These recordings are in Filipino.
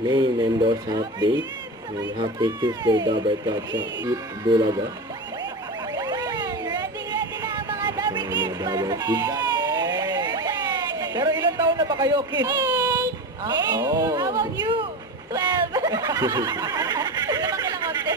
May Mendoza update. And happy Tuesday, Double Cup sa Eat Bulaga. Ready na ang mga Dabber Kids. Double Kids. Pero ilang taon na ba kayo, kids? 8! Oh. How about you? 12!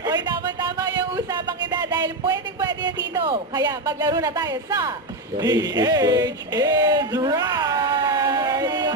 Hoy, tama-tama yung usapang edad dahil pwedeng-pwede yan dito. Kaya maglaro na tayo sa... The The age is age is right!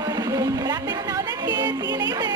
Practice na ulit, kids. See you later.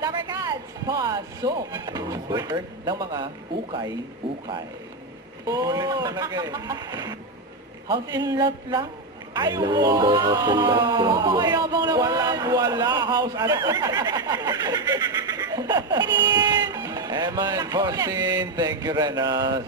Dabber Cats, pasok. Word ng mga ukay-ukay. Ulit talaga eh. House in love lang? Ay, Ilang number house and lot. Grabe. Mayabang naman. Walang-wala house at... Emma and Faustin, thank you rin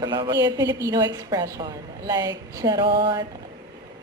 salamat. Filipino expression like charot,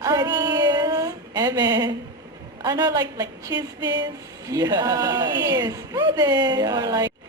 charis, eme. Ano, like chismis? Yeah. Yes, pwede. Yeah. Or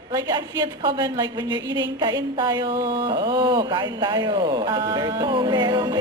like I see it's common, like when you're eating, kain tayo. Oh, kain tayo. Merong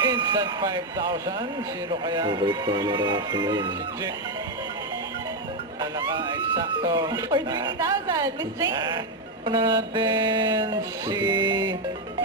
Instant 5,000. Sino kaya? Favorite ko na reaction na yun. Si Jake. Naka-eksakto. Or 3,000, Miss Jane. Natin si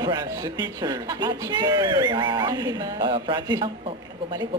Francis. Teacher. Teacher. Francis. Ang po. Bumalik.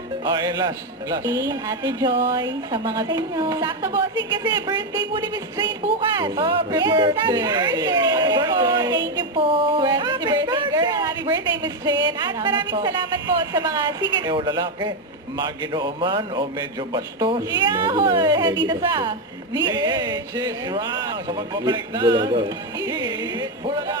Oh, and last. Jane, Ate Joy, sa mga sa inyo. Sakto bossing kasi birthday po ni Miss Jane bukas. Happy Yes, birthday! happy Happy birthday! Thank you po. Swerte si birthday girl. Happy birthday, Miss Jane. At Salamat maraming po. salamat po sa mga sikat. O lalaki, maginooman o medyo bastos. Yahoo! Handito sa The age is wrong. So magbabalik Eat na. Bulaga. Eat Bulaga!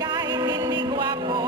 kahit hindi gwapo.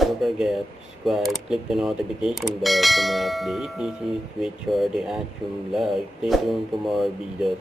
Don't forget, subscribe, click the notification bell for more update. This is Which Are the Action Vlog. Stay tuned for more videos.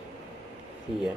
See ya.